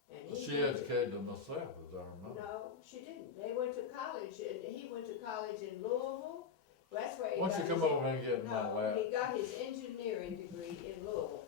And She educated them herself, as I remember. No, she didn't. They went to college, and he went to college in Louisville. Well, that's where he Why don't got you come over and get in my No, lap? he got his engineering degree in Louisville.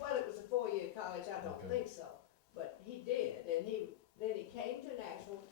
Well, it was a 4-year college, I don't Okay. think so, but he did, and then he came to Nashville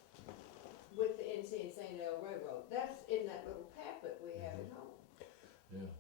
with the NC and St. L Railroad. That's in that little pamphlet we have at home. Yeah.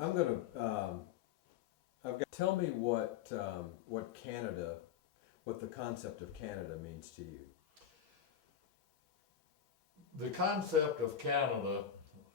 I'm gonna. Tell me what Canada, what the concept of Canada means to you. The concept of Canada,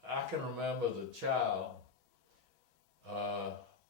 I can remember as a child,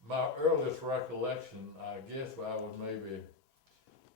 my earliest recollection, I guess I was maybe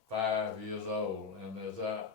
5 years old, and as I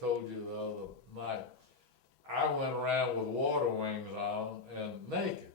told you the other night, I went around with water wings on and naked.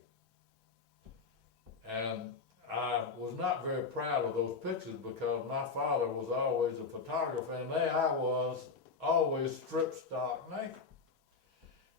And I was not very proud of those pictures because my father was always a photographer, and there I was, always strip stock naked.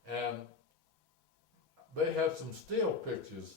And they had some still pictures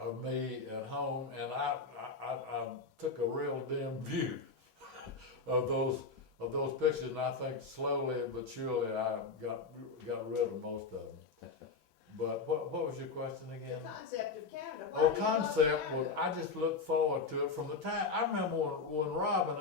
of me at home, and I took a real dim view of those pictures, and I think slowly but surely I got rid of most of them. But what was your question The again? concept of Canada. Why Oh, do you love concept was, Canada? I just look forward to it from the time, I remember when Robin,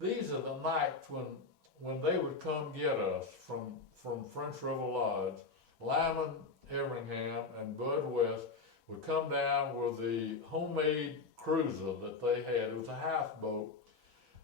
these are the nights when they would come get us from French River Lodge. Lyman Everingham and Bud West would come down with the homemade cruiser that they had. It was a houseboat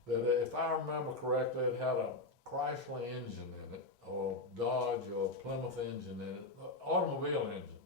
that, if I remember correctly, it had a Chrysler engine in it, or Dodge or Plymouth engine in it, automobile engine.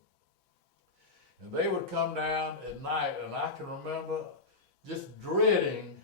And they would come down at night, and I can remember just dreading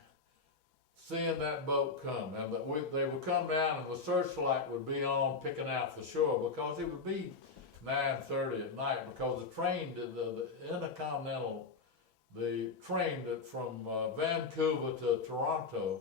seeing that boat come. And they would come down, and the searchlight would be on, picking out the shore, because it would be 9:30 at night, because the train, the intercontinental, the train that from Vancouver to Toronto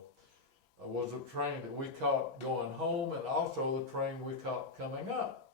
was a train that we caught going home, and also the train we caught coming up.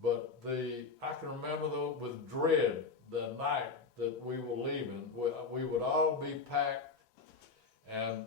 But I can remember though with dread the night that we were leaving. We would all be packed, and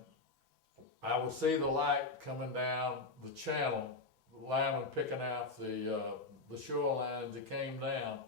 I would see the light coming down the channel, Lyman picking out the shoreline as it came down.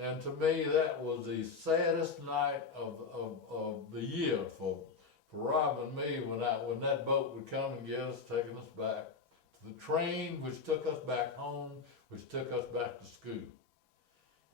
And to me, that was the saddest night of the year for Rob and me, when that boat would come and get us, taking us back to the train, which took us back home, which took us back to school.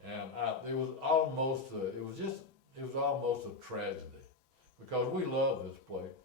And it was almost a tragedy, because we love this place.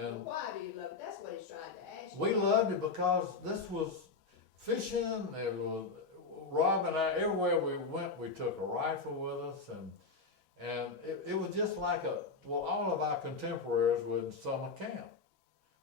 And Why do you love it? That's what he's trying to ask you. we loved it because this was fishing. It was Rob and I. Everywhere we went, we took a rifle with us, and it was just like all of our contemporaries were in summer camp.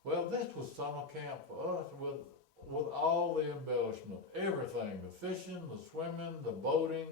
Well, this was summer camp for us with all the embellishment, everything, the fishing, the swimming, the boating,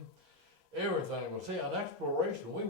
everything was here. And exploration, we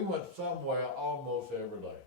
went somewhere almost every day,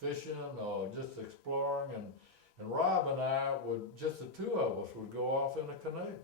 fishing or just exploring, and Rob and I would, just the two of us, would go off in a canoe.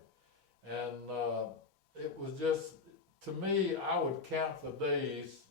And it was just, to me, I would count the days.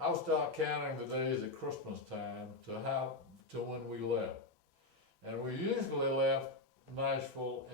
I would start counting the days at Christmas time to when we left. And we usually left Nashville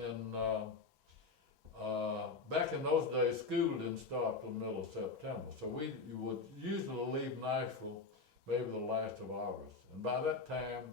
back in those days, school didn't start till the middle of September. So you would usually leave Nashville maybe the last of August. And by that time,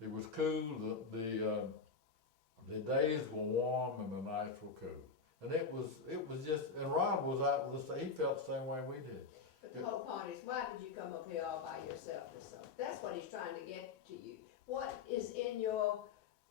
it was cool, the days were warm and the nights were cool. And it was just, and Rob was out with us, he felt the same way we did. But the whole point is, why did you come up here all by yourself this summer? That's what he's trying to get to you. What is in your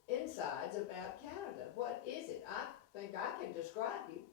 insides about Canada? What is it? I think I can describe you.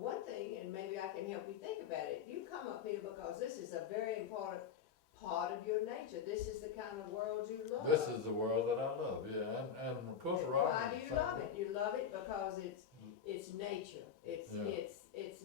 One thing, and maybe I can help you think about it. You come up here because this is a very important part of your nature. This is the kind of world you love. This is the world that I love, yeah. And of course, Rob. Why do you love it? You love it because it's nature. It's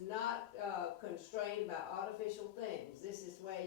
not constrained by artificial things. This is where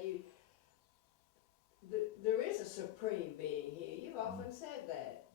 there is a supreme being here. You've often said that.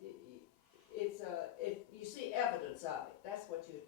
You see evidence of it. That's what you're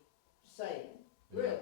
saying, really. Yeah.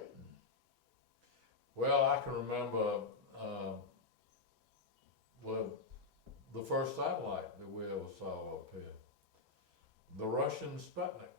Well, I can remember the first satellite that we ever saw up here, the Russian Sputnik.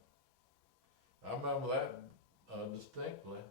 I remember that distinctly.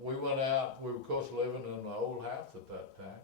We went out. We were, of course, living in an old house at that time,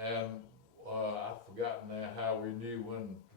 and I've forgotten now how we knew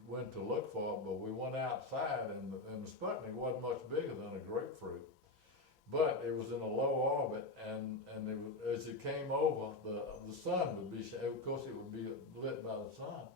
when to look for it, but we went outside, and the Sputnik wasn't much bigger than a grapefruit, but it was in a low orbit, and it was, as it came over, the sun would be, of course, it would be lit by the sun,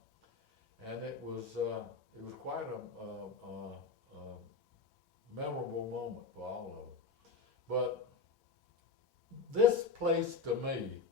and it was quite a memorable moment for all of us. But this place to me,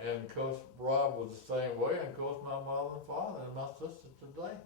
and of course Rob was the same way, and of course my mother and father and my sister today,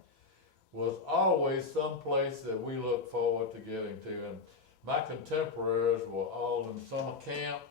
was always some place that we look forward to getting to. And my contemporaries were all in summer camp,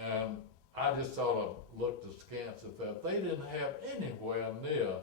and I just sort of looked askance at that. They didn't have anywhere near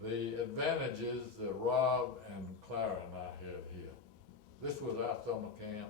the advantages that Rob and Clara and I had here. This was our summer camp,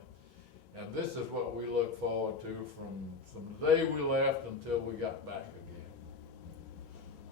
and this is what we look forward to from the day we left until we got back again.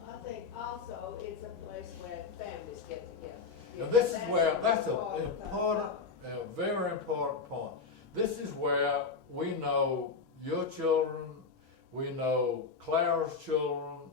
I think also it's a place where families get together. Now this is where, that's an important, a very important point. This is your children, we know Clara's children.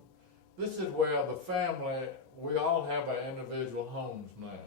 This is where the family, we all have our individual homes now.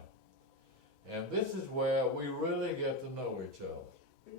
And this is where we really get to know each other.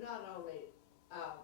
Not only our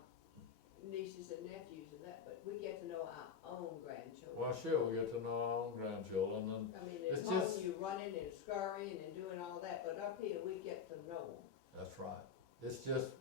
nieces and nephews and that, but we get to know our own grandchildren. Well, sure, we get to know our own grandchildren, and I mean, it's at home just- you running and scurrying and doing all that, but up here we get to know them. that's right. It's just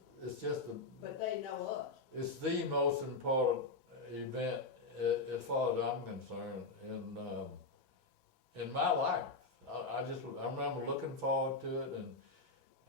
But they know us. it's the most important event, as far as I'm concerned, in my life. I remember looking forward to it,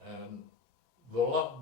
and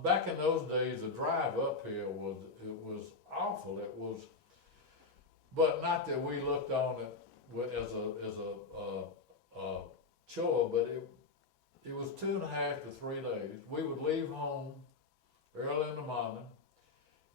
back in those days, the drive up here was awful. It was, but not that we looked on it as a chore, but it was 2.5 to 3 days. We would leave home early in the morning,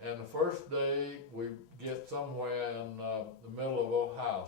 and the first day we get somewhere in the middle of Ohio,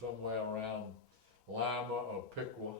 somewhere around Lima or Piqua,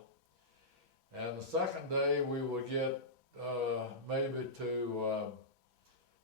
and the second day we would get maybe to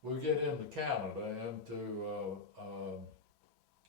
we get into Canada, into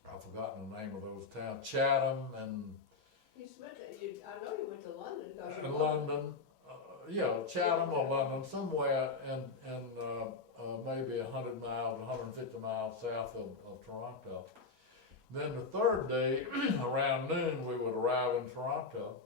I've forgotten the name of those towns, Chatham and You spent it, I know you went to London, cause you. London, yeah, Chatham or London, somewhere in maybe 100 miles, 150 miles south of Toronto. Then the third day, around noon, we would arrive in Toronto,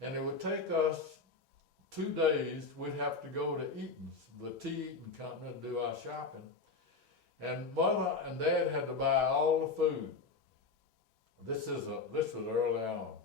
and it would take us 2 days. We'd have to go to Eaton's, the tea Eaton company, to do our shopping. And Mother and Dad had to buy all the food. This was early on.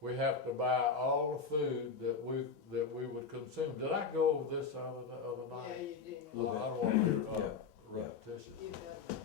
We have to buy all the food that we would consume. Did I go over this other night? Yeah, you did. Well, I don't want to be Yeah. repetitious. You did.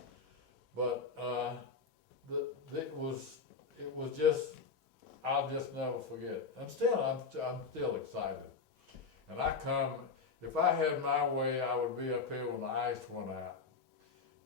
But it was just, I'll just never forget. And still, I'm still excited. And if I had my way, I would be up here when the ice went out.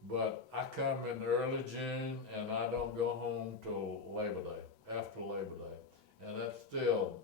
But I come in early June, and I don't go home till Labor Day, after Labor Day. And that's still,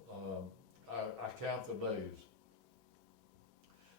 I count the days.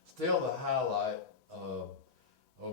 Still the highlight of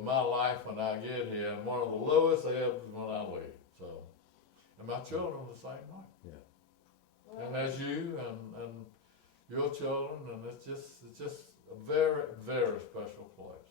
my life when I get here, and one of the lowest ebbs when I leave. So, and my children are the same way. Yeah. And as you and your children, and it's just a very, very special place.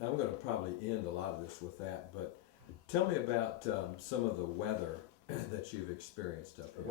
I'm going to probably end a lot of this with that, but tell me about some of the weather that you've experienced up here.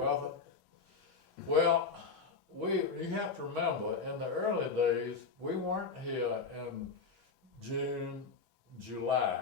Well, you have to remember, in the early days, we weren't here in June, July.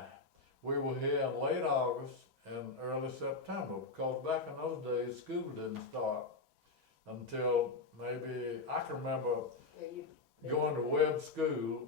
We were here in late August and early September, because back in those days, school didn't start until maybe, I can remember going to web school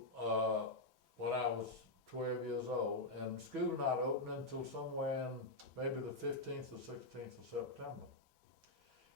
when I was 12 years old, and school not opening until somewhere in maybe the 15th or 16th of September.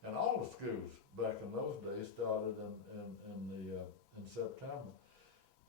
And all the schools back in those days started in September,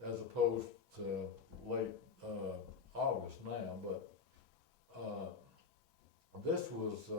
as opposed to late August now. But this was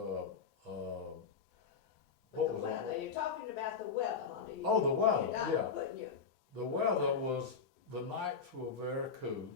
But the weather, you're talking about the weather, honey. Oh, the weather, You're not yeah. putting you. The weather was, the nights were very cool.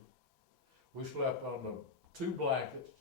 We slept under 2 blankets.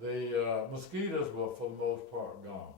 The mosquitoes were for the most part gone.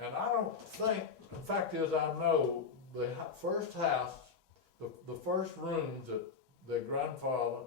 And I don't think, the fact is, I know the first house, the first rooms that their grandfather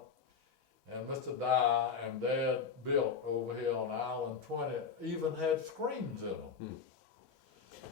and Mr. Dye and Dad built over here on Island 20 even had screens in them.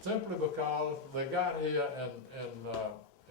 Simply because they got here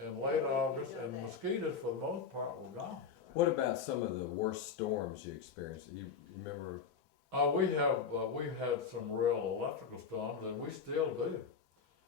in late August, and the mosquitoes for the most part were gone. What about some of the worst storms you experienced? You remember? We've had some real electrical storms, and we still do.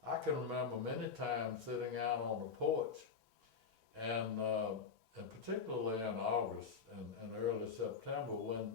I can remember many times sitting out on the porch, and particularly in August and early September, when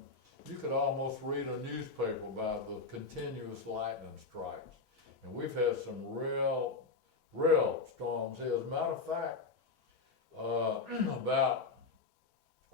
you could almost read a newspaper by the continuous lightning strikes. And we've had some real storms here. As a matter of fact,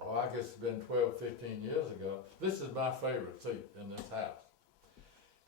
I guess it's been 12, 15 years ago, this is my favorite seat in this house.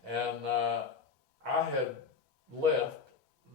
And I had left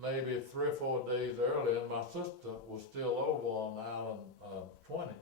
maybe 3 or 4 days earlier, and my sister was still over on Island 20.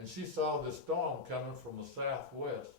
and she saw this storm coming from the southwest.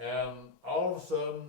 And all of a sudden,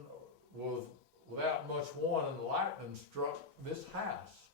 without much warning, lightning struck this house.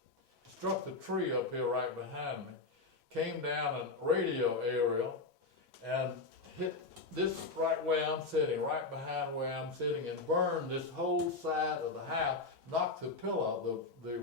Struck the tree up here right behind me, came down a radio aerial, and hit this right where I'm sitting, right behind where I'm sitting, and burned this whole side of the house, knocked the pillow, the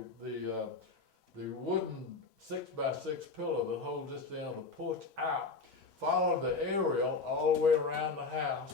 wooden 6x6 pillow that holds this down the porch out, followed the aerial all the way around the house,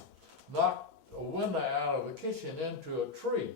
knocked a window out of the kitchen into a tree.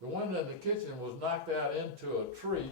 The window in the kitchen was knocked out into a tree,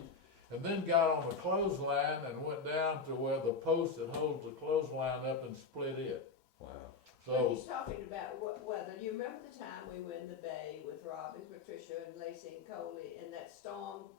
and then got on the clothesline and went down to where the post that holds the clothesline up and split it. Wow. But So, he's talking about weather. You remember the time we were in the bay with Rob and Patricia and Lacey and Coley, and that storm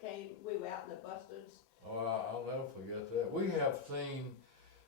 came, we were out in the Bustards? oh, I'll never forget that. We have seen,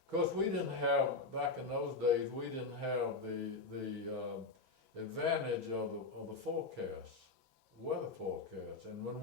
of course, we didn't have, back in those days, we didn't have the advantage of the forecast, weather forecast. And when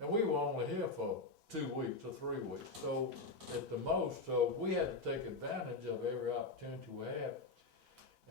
and we were only here for 2 weeks or 3 weeks, so at the most, so we had to take advantage of every opportunity we had.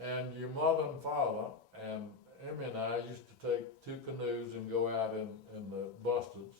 And your mother and father and Emmy and I used to take 2 canoes and go out in the Bustards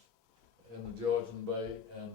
in the Georgian Bay, and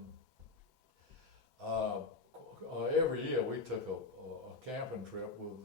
every year we took a camping trip with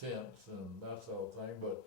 tents and that sort of thing. But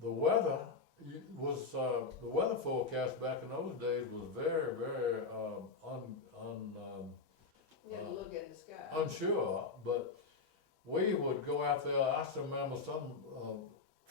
the weather the weather forecast back in those days was very, very You had to look in the sky. unsure, but we would go out there. I still remember some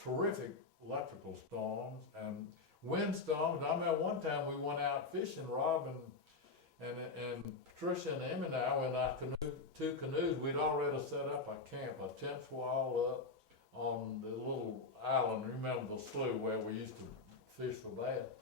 terrific electrical storms and windstorms. I remember one time we went out fishing, Rob and Patricia and Emmy and I were in our 2 canoes. We'd already set up our camp. Our tents were all up on the little island. Remember the slough where we used to fish for that?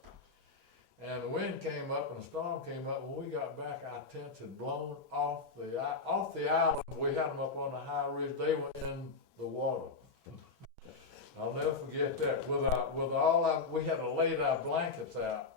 And the wind came up and the storm came up. When we got back, our tents had blown off the island. We had them up on the high ridge. They were in the water. I'll never forget that. We had to lay our blankets out